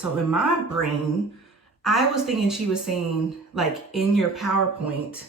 So in my brain, I was thinking she was saying, like, in your PowerPoint,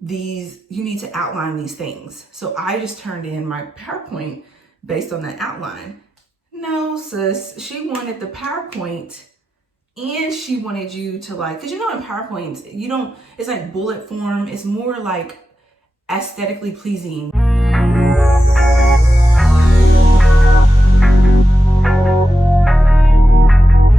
you need to outline these things. So I just turned in my PowerPoint based on that outline. No, sis, she wanted the PowerPoint and she wanted you to, like, because you know in PowerPoints, it's like bullet form. It's more like aesthetically pleasing.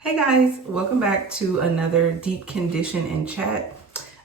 Hey guys, welcome back to another deep condition and chat.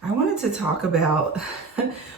I wanted to talk about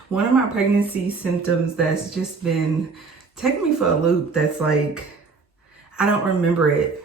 one of my pregnancy symptoms that's just been taking me for a loop. That's like, I don't remember it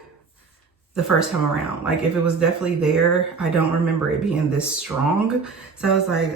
the first time around. Like, if it was definitely there, I don't remember it being this strong. So I was like,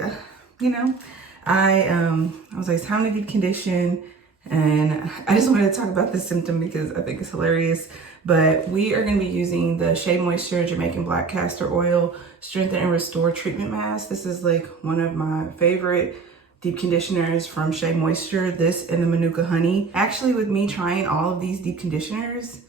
I was like, it's time to deep condition. And I just wanted to talk about this symptom because I think it's hilarious. But we are going to be using the Shea Moisture Jamaican Black Castor Oil Strengthen and Restore Treatment Mask. This is like one of my favorite deep conditioners from Shea Moisture. This and the Manuka Honey. Actually, with me trying all of these deep conditioners,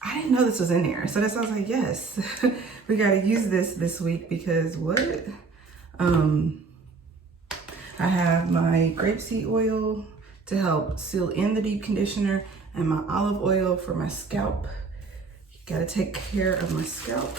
I didn't know this was in there. So that's why I was like, yes, we got to use this week because what? I have my grapeseed oil to help seal in the deep conditioner and my olive oil for my scalp. Gotta take care of my scalp.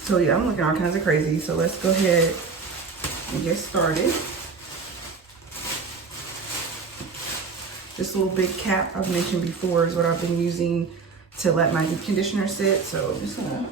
So yeah, I'm looking all kinds of crazy. So let's go ahead and get started. This little big cap I've mentioned before is what I've been using to let my deep conditioner sit. So I'm just gonna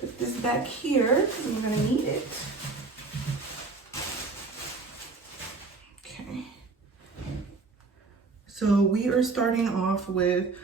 put this back here because I'm gonna need it. Okay. So we are starting off with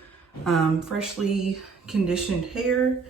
freshly conditioned hair.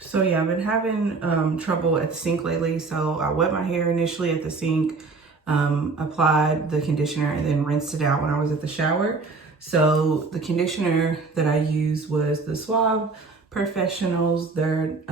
So yeah, I've been having trouble at the sink lately. So I wet my hair initially at the sink, applied the conditioner, and then rinsed it out when I was at the shower. So the conditioner that I used was the Suave Professionals, their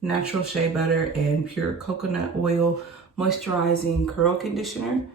natural shea butter and pure coconut oil moisturizing curl conditioner.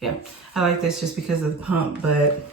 Yeah, I like this just because of the pump, but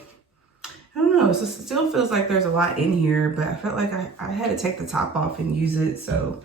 I don't know, it still feels like there's a lot in here, but I felt like I had to take the top off and use it, so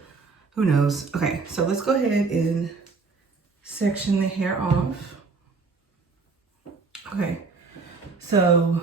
who knows. Okay, so let's go ahead and section the hair off. Okay, so,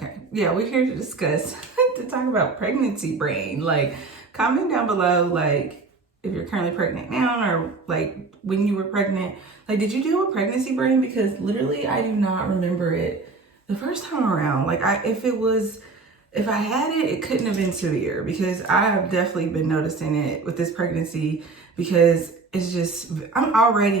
yeah, we're here to discuss, to talk about pregnancy brain. Like, comment down below, like, if you're currently pregnant now or like when you were pregnant, like, did you deal with pregnancy brain? Because literally I do not remember it the first time around. Like, if I had it, it couldn't have been severe, because I have definitely been noticing it with this pregnancy, because it's just, I'm already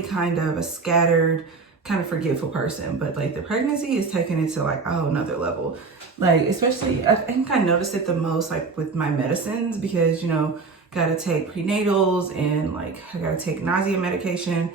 kind of a scattered, kind of forgetful person, but like the pregnancy is taking it to like a whole nother level. Like, especially, I think I noticed it the most like with my medicines, because, you know, gotta take prenatals and like I gotta take nausea medication.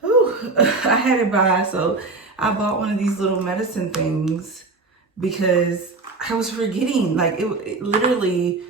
Whew, I had it by, so I bought one of these little medicine things because I was forgetting. Like, it literally,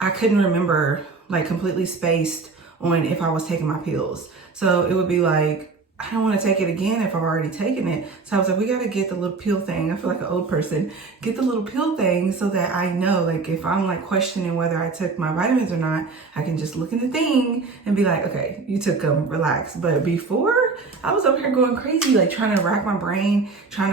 I couldn't remember, like, completely spaced on if I was taking my pills. So it would be like, I don't want to take it again if I've already taken it. So I was like, we got to get the little pill thing. I feel like an old person. Get the little pill thing so that I know, like, if I'm like questioning whether I took my vitamins or not, I can just look in the thing and be like, okay, you took them, relax. But before, I was over here going crazy, like trying to rack my brain, trying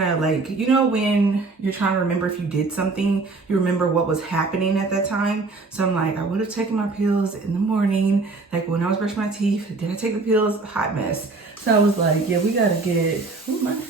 to, like, you know, when you're trying to remember if you did something, you remember what was happening at that time. So I'm like, I would have taken my pills in the morning. Like, when I was brushing my teeth, did I take the pills? Hot mess. So I was like, yeah, we gotta get, my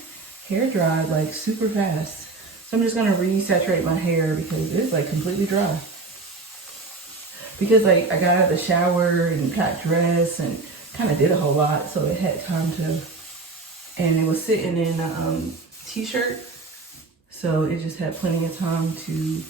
hair dried like super fast. So I'm just gonna resaturate my hair because it's like completely dry. Because like I got out of the shower and got dressed and kind of did a whole lot. So it had time to, and it was sitting in a t-shirt. So it just had plenty of time to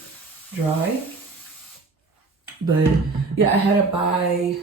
dry. But yeah, I had to buy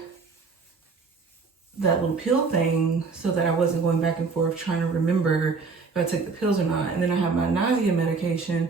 that little pill thing so that I wasn't going back and forth trying to remember if I took the pills or not. And then I have my nausea medication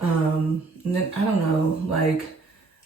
And then I don't know, like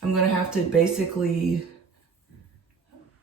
I'm gonna have to basically,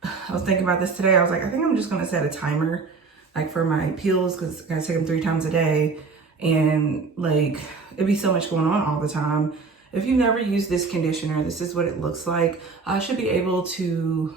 I was thinking about this today. I was like, I think I'm just gonna set a timer like for my peels, because I gotta take them 3 times a day. And like, it'd be so much going on all the time. If you've never used this conditioner, this is what it looks like. I should be able to,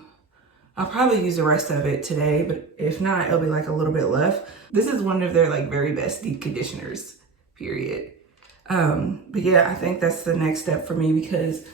I'll probably use the rest of it today, but if not, it'll be like a little bit left. This is one of their like very best deep conditioners, period. But yeah, I think that's the next step for me, because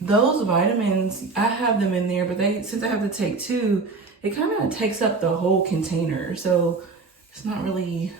those vitamins, I have them in there, but since I have to take 2, it kind of takes up the whole container. So it's not really,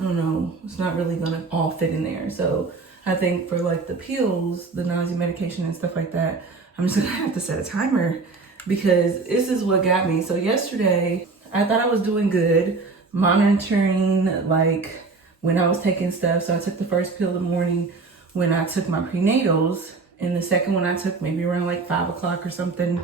I don't know, it's not really gonna all fit in there. So I think for like the peels, the nausea medication and stuff like that, I'm just gonna have to set a timer, because this is what got me. So yesterday, I thought I was doing good, monitoring like when I was taking stuff. So I took the first pill in the morning when I took my prenatals, and the second one I took maybe around like 5 o'clock or something.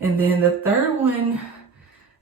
And then the third one,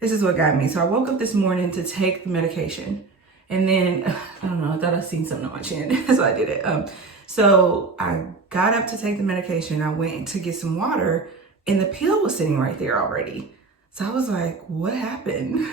this is what got me. So I woke up this morning to take the medication. And then, I don't know, I thought I seen something on my chin, so I did it. So I got up to take the medication. I went to get some water, and the pill was sitting right there already. So I was like, what happened?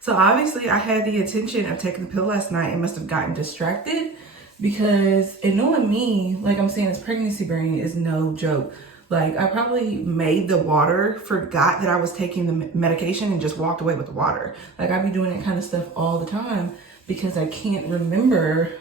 So obviously I had the intention of taking the pill last night and must have gotten distracted, because, and knowing me, like I'm saying, this pregnancy brain is no joke. Like I probably made the water, forgot that I was taking the medication, and just walked away with the water. Like I be doing that kind of stuff all the time, because I can't remember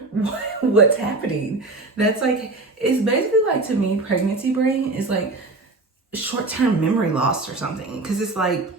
what's happening. That's like, it's basically like, to me, pregnancy brain is like short-term memory loss or something. Because it's like,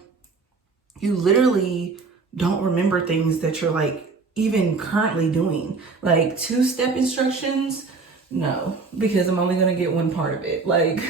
you literally don't remember things that you're like even currently doing. Like 2-step instructions, no, because I'm only gonna get one part of it. Like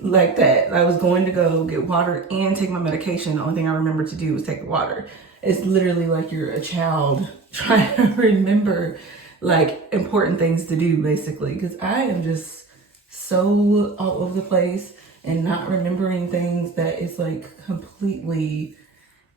that. I was going to go get water and take my medication. The only thing I remember to do was take the water. It's literally like you're a child trying to remember like important things to do, basically, because I am just so all over the place and not remembering things that it's like completely,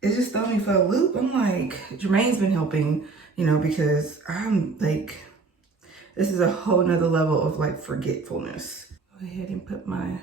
it just threw me for a loop. I'm like, Jermaine's been helping, you know, because I'm like, this is a whole nother level of like forgetfulness. Go ahead and put my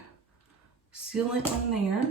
sealant on there.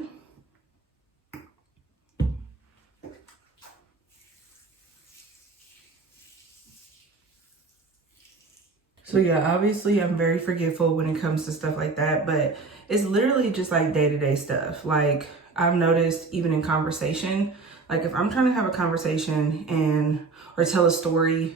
So yeah, obviously I'm very forgetful when it comes to stuff like that, but it's literally just like day-to-day stuff. Like I've noticed even in conversation, like if I'm trying to have a conversation or tell a story,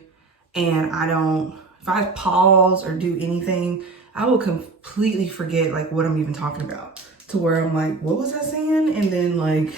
and if I pause or do anything, I will completely forget like what I'm even talking about, to where I'm like, what was I saying? And then like,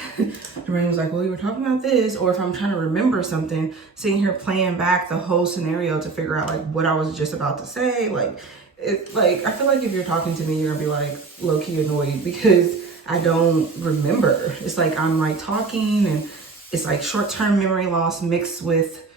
Doreen was like, well, you were talking about this. Or if I'm trying to remember something, sitting here playing back the whole scenario to figure out like what I was just about to say. Like, I feel like if you're talking to me, you're gonna be like low-key annoyed, because I don't remember. It's like I'm like talking, and it's like short-term memory loss mixed with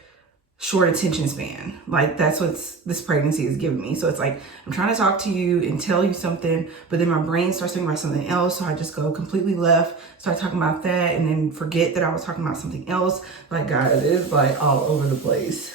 short attention span. Like that's what this pregnancy is giving me. So it's like I'm trying to talk to you and tell you something, but then my brain starts thinking about something else, so I just go completely left, start talking about that, and then forget that I was talking about something else. Like guys, it's like all over the place.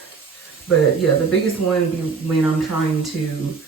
But yeah, the biggest one be when I'm trying to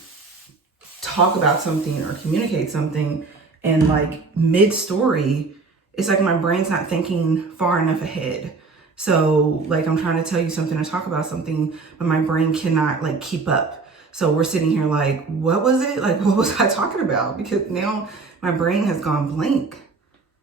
talk about something or communicate something, and like mid-story, it's like my brain's not thinking far enough ahead. So like I'm trying to tell you something or talk about something, but my brain cannot like keep up. So we're sitting here like, what was it? Like, what was I talking about? Because now my brain has gone blank.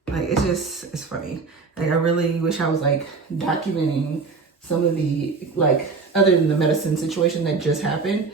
Like it's funny. Like I really wish I was like documenting some of the, like, other than the medicine situation that just happened,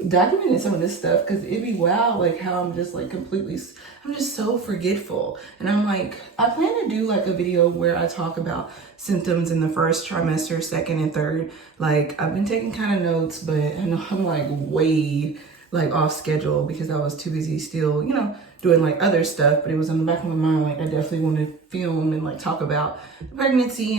documenting some of this stuff, because it'd be wild like how I'm just like completely, I'm just so forgetful. And I'm like, I plan to do like a video where I talk about symptoms in the first trimester, second and third. Like I've been taking kind of notes, but I know I'm like way like off schedule because I was too busy still, you know, doing like other stuff. But it was in the back of my mind, like I definitely want to film and like talk about the pregnancy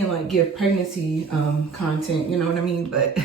and like give pregnancy content, you know what I mean? But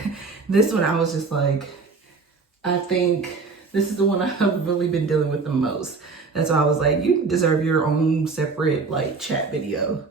this one I was just like, I think this is the one I've really been dealing with the most. That's why I was like, you deserve your own separate like chat video.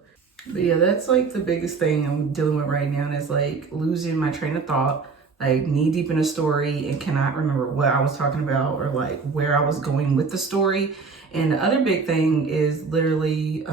But yeah, that's like the biggest thing I'm dealing with right now, is like losing my train of thought. like knee deep in a story and cannot remember what I was talking about or like where I was going with the story. And the other big thing is literally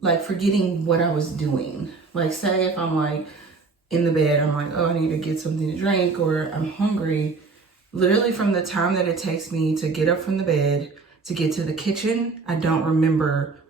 like forgetting what I was doing. Like say if I'm like in the bed, I'm like, oh, I need to get something to drink or I'm hungry. Literally from the time that it takes me to get up from the bed to get to the kitchen, I don't remember.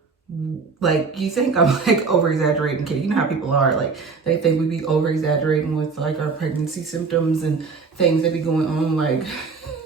Like you think I'm like over exaggerating, kid. You know how people are, like they think we be over exaggerating with like our pregnancy symptoms and things that be going on. Like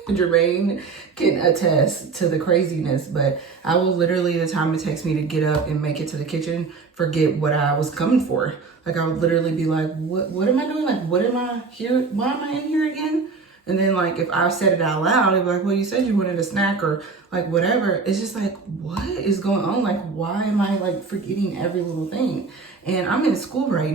Jermaine can attest to the craziness, but I will literally, the time it takes me to get up and make it to the kitchen, forget what I was coming for. Like I would literally be like, what am I doing? Like, what am I here? Why am I in here again? And then like, if I said it out loud, it'd be like, well, you said you wanted a snack or like whatever. It's just like, what is going on? Like, why am I like forgetting every little thing? And I'm in school right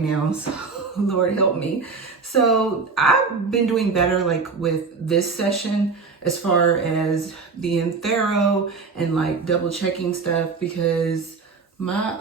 now, so Lord help me. So I've been doing better like with this session as far as being thorough and like double checking stuff, because my,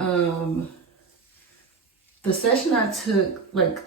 the session I took, like,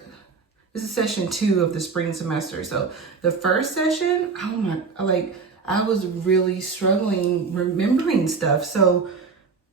this is session 2 of the spring semester. So the first session, oh my, like I was really struggling remembering stuff. So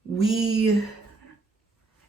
I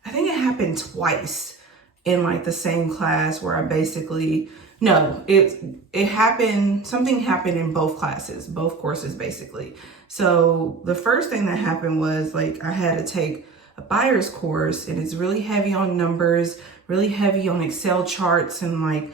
think it happened twice in like the same class where I basically, no, it happened, something happened in both classes, both courses basically. So the first thing that happened was like I had to take a buyer's course and it's really heavy on numbers, really heavy on Excel charts and like,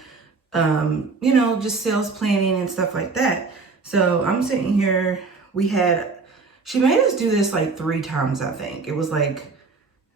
you know, just sales planning and stuff like that. So I'm sitting here, she made us do this like 3 times, I think. It was like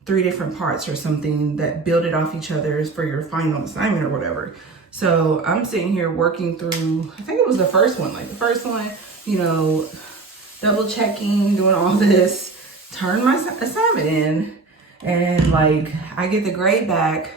3 different parts or something that builded off each other for your final assignment or whatever. So I'm sitting here working through, I think it was the first one, you know, double checking, doing all this, turn my assignment in, and like I get the grade back.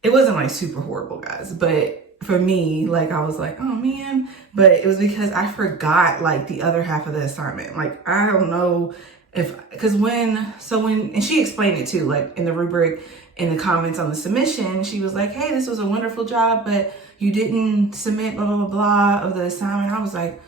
It wasn't like super horrible, guys, but for me, like I was like, oh man, but it was because I forgot like the other half of the assignment. Like I don't know because and she explained it too, like in the rubric, in the comments on the submission, she was like, hey, this was a wonderful job, but you didn't submit blah, blah, blah, blah of the assignment. I was like,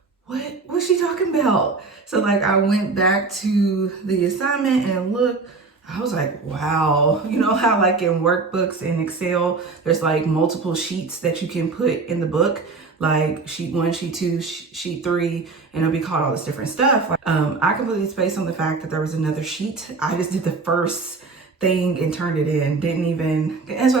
what's she talking about? So like I went back to the assignment and looked, I was like, wow. You know how like in workbooks in Excel, there's like multiple sheets that you can put in the book, like sheet 1, sheet 2, sheet 3, and it'll be called all this different stuff. Like, I completely spaced on the fact that there was another sheet. I just did the first thing and turned it in. Didn't even, as I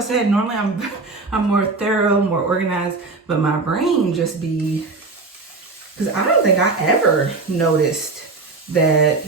said, normally I'm more thorough, more organized, but my brain just be, because I don't think I ever noticed that.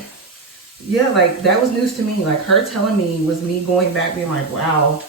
Yeah, like that was news to me. Like her telling me was me going back being like, wow,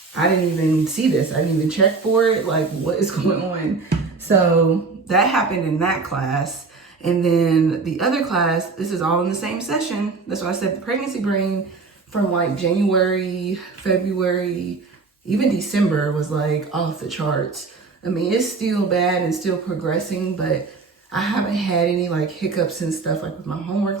I didn't even see this. I didn't even check for it. Like what is going on? So that happened in that class. And then the other class, this is all in the same session. That's why I said the pregnancy brain from like January, February, even December was like off the charts. I mean, it's still bad and still progressing, but I haven't had any like hiccups and stuff like with my homework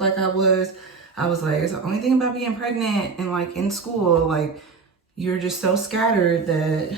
like I was. I was like, it's the only thing about being pregnant and like in school, like you're just so scattered that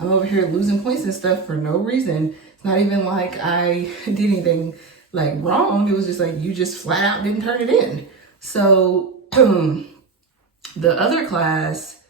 I'm over here losing points and stuff for no reason. It's not even like I did anything like wrong. It was just like, you just flat out didn't turn it in. So the other class,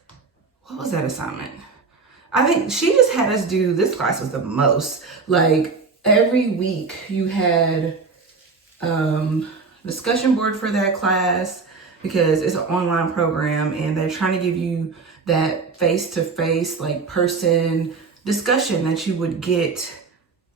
what was that assignment? I think she just had us do, this class was the most, like every week you had discussion board for that class because it's an online program and they're trying to give you that face-to-face like person discussion that you would get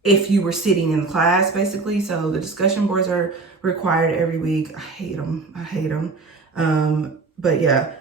if you were sitting in class basically. So the discussion boards are required every week. I hate them. But yeah,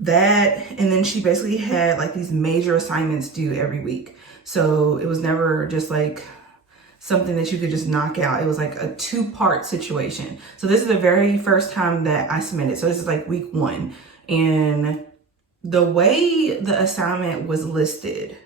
that, and then she basically had like these major assignments due every week. So it was never just like something that you could just knock out. It was like a 2-part situation. So this is the very first time that I submitted. So this is like week 1. And the way the assignment was listed,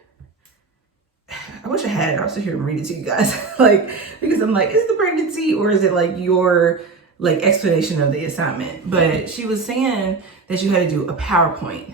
I wish I had it. I'll sit here and read it to you guys. Like, because I'm like, is it the pregnancy or is it like your like explanation of the assignment? But she was saying that you had to do a PowerPoint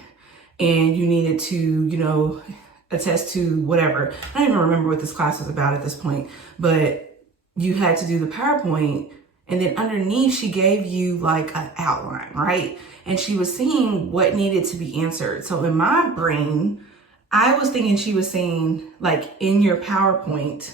and you needed to, you know, attest to whatever. I don't even remember what this class was about at this point, but you had to do the PowerPoint, and then underneath she gave you like an outline, right? And she was seeing what needed to be answered. So in my brain, I was thinking she was saying, like, in your PowerPoint,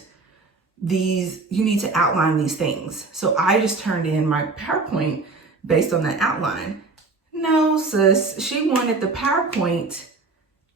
you need to outline these things. So I just turned in my PowerPoint based on that outline. No, sis, she wanted the PowerPoint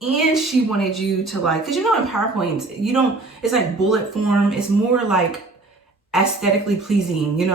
and she wanted you to like, cause in PowerPoints, it's like bullet form. It's more like aesthetically pleasing. You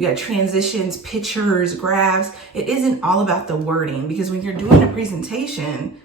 got transitions, pictures, graphs. It isn't all about the wording, because when you're doing a presentation,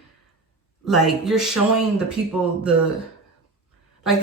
like, you're showing the people the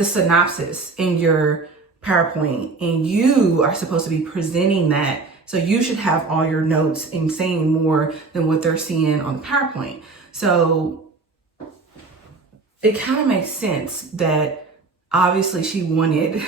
synopsis in your PowerPoint, and you are supposed to be presenting that. So you should have all your notes and saying more than what they're seeing on the PowerPoint. So it kind of makes sense that obviously she wanted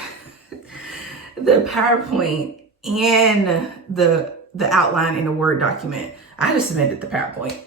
the PowerPoint and the outline in a Word document. I just submitted the PowerPoint.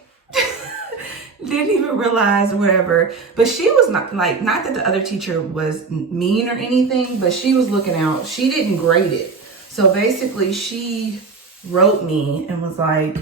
Didn't even realize or whatever. But she was not that the other teacher was mean or anything, but she was looking out. She didn't grade it. So basically she wrote me and was like,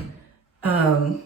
I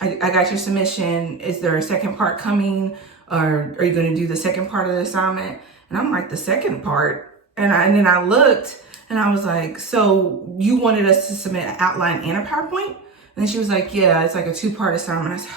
got your submission. Is there a second part coming? Or are you going to do the second part of the assignment? And I'm like, the second part? And then I looked and I was like, so you wanted us to submit an outline and a PowerPoint? And then she was like, yeah, it's like a 2-part assignment. I said,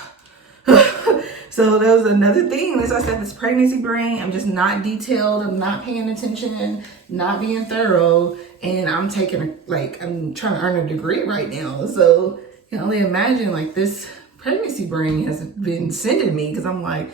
so that was another thing. As I said, this pregnancy brain, I'm just not detailed. I'm not paying attention, not being thorough. And I'm I'm trying to earn a degree right now. So you can only imagine, like, this pregnancy brain has been sending me, because I'm like,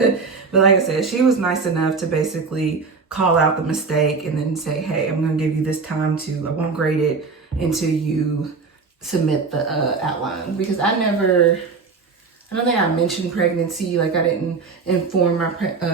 but like I said, she was nice enough to basically call out the mistake and then say, hey, I'm going to give you this time I won't grade it until you submit the outline. Because I don't think I mentioned pregnancy. Like, I didn't inform my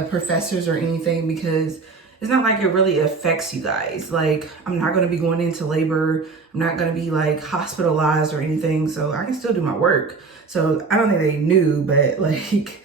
professors or anything, because it's not like it really affects you guys. Like, I'm not going to be going into labor. I'm not going to be like hospitalized or anything. So I can still do my work. So I don't think they knew, but like,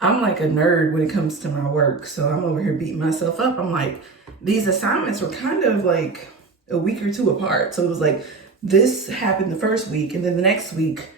I'm like a nerd when it comes to my work. So I'm over here beating myself up. I'm like, these assignments were kind of like a week or two apart. So it was like, this happened the first week, and then the next week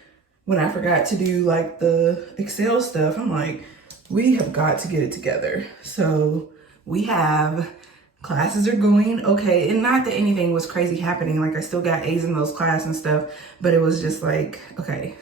when I forgot to do like the Excel stuff, I'm like, we have got to get it together. So classes are going okay. And not that anything was crazy happening. Like, I still got A's in those classes and stuff, but it was just like, okay,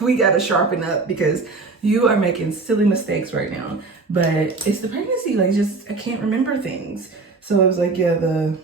we got to sharpen up, because you are making silly mistakes right now. But it's the pregnancy, like, I can't remember things. So it was like, yeah, the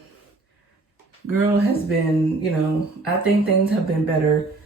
girl has been, I think things have been better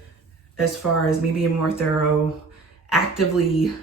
as far as me being more thorough, actively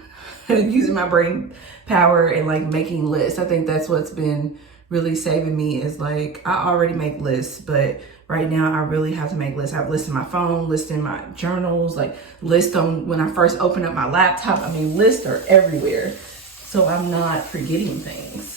using my brain power and like making lists. I think that's what's been really saving me, is like, I already make lists, but right now I really have to make lists. I have lists in my phone, lists in my journals, like lists on when I first open up my laptop. I mean, lists are everywhere. So I'm not forgetting things.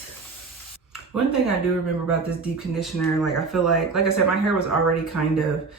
One thing I do remember about this deep conditioner, like, I feel like I said, my hair was already kind of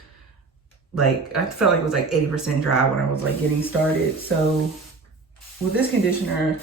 like, I felt like it was like 80% dry when I was like getting started. So with this conditioner,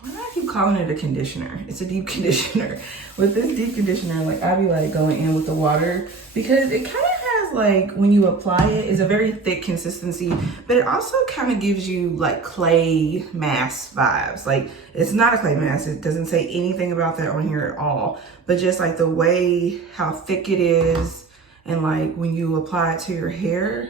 why do I keep calling it a conditioner? It's a deep conditioner. With this deep conditioner, like, I be like going in with the water, because it kind of has, like, when you apply it, it's a very thick consistency, but it also kind of gives you like clay mask vibes. Like, it's not a clay mask. It doesn't say anything about that on here at all, but just like the way how thick it is, and like when you apply it to your hair,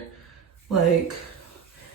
like,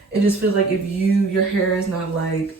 it just feels like if your hair is not like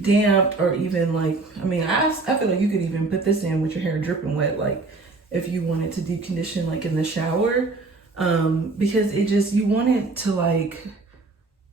damp, or even like, I mean, I feel like you could even put this in with your hair dripping wet, like if you wanted to deep condition like in the shower, because you want it to like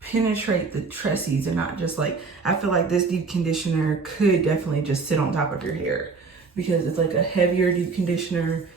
penetrate the tresses, and not just like, I feel like this deep conditioner could definitely just sit on top of your hair, because it's like a heavier deep conditioner.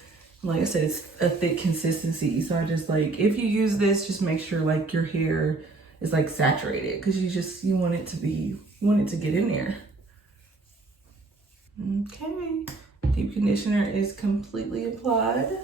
Like I said, it's a thick consistency. So I just like, if you use this, just make sure like your hair is like saturated, because you want it to get in there. Okay, deep conditioner is completely applied.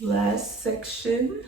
Last section.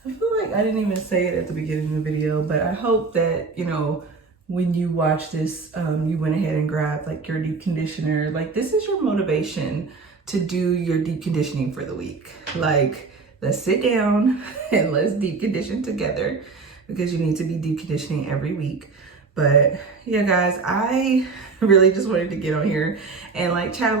I feel like I didn't even say it at the beginning of the video, but I hope that, you know, when you watch this, you went ahead and grabbed like your deep conditioner. Like, this is your motivation to do your deep conditioning for the week. Like, let's sit down and let's deep condition together, because you need to be deep conditioning every week. But yeah, guys, I really just wanted to get on here and like chat a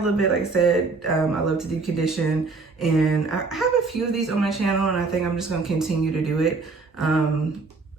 little bit. Like I said, I love to deep condition, and I have a few of these on my channel, and I think I'm just going to continue to do it.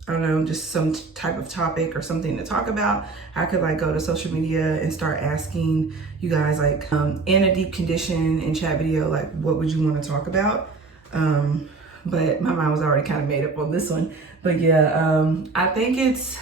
I don't know, just some type of topic or something to talk about. I could like go to social media and start asking you guys like in a deep condition and chat video, like what would you want to talk about? But my mind was already kind of made up on this one. But yeah, I think it's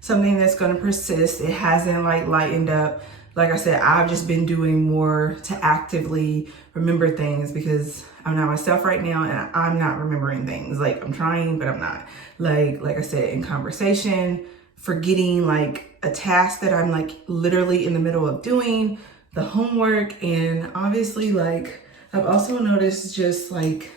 something that's going to persist. It hasn't like lightened up. Like I said, I've just been doing more to actively remember things, because I'm not myself right now and I'm not remembering things. Like, I'm trying, but I'm not. Like I said, in conversation, forgetting like a task that I'm like literally in the middle of doing, the homework. And obviously, like, I've also noticed just like,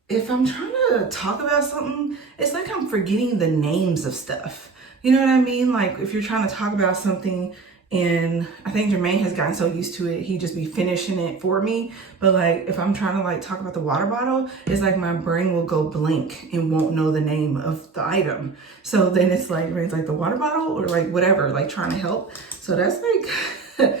if I'm trying to talk about something, it's like I'm forgetting the names of stuff. You know what I mean? Like, if you're trying to talk about something, and I think Jermaine has gotten so used to it, he just be finishing it for me. But like, if I'm trying to like talk about the water bottle, it's like my brain will go blank and won't know the name of the item. So then it's like the water bottle or like whatever, like trying to help. So that's like,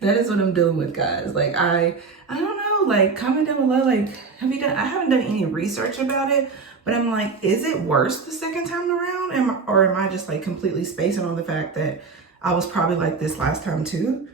that is what I'm dealing with, guys. Like, I don't know, like, comment down below, like, I haven't done any research about it, but I'm like, is it worse the second time around? Or am I just like completely spacing on the fact that I was probably like this last time too?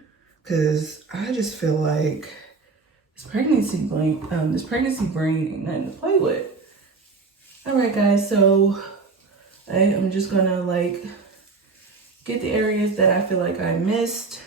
Because I just feel like this pregnancy brain ain't nothing to play with. All right, guys, so I'm just gonna like get the areas that I feel like I missed,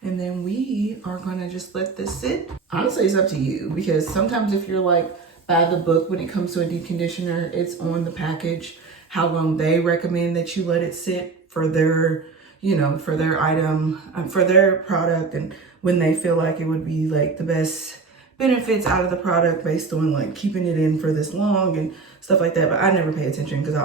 and then we are gonna just let this sit. Honestly, it's up to you, because sometimes if you're like by the book when it comes to a deep conditioner, it's on the package how long they recommend that you let it sit for their, you know, for their item, for their product, and when they feel like it would be like the best benefits out of the product based on like keeping it in for this long and stuff like that. But I never pay attention because I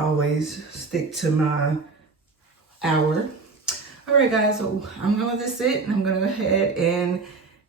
always stick to my hour. All right, guys, so I'm gonna let this sit, and I'm gonna go ahead and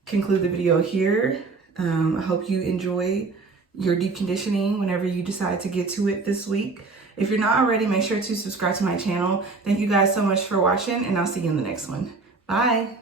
conclude the video here. I hope you enjoy your deep conditioning whenever you decide to get to it this week. If you're not already, make sure to subscribe to my channel. Thank you guys so much for watching, and I'll see you in the next one. Bye.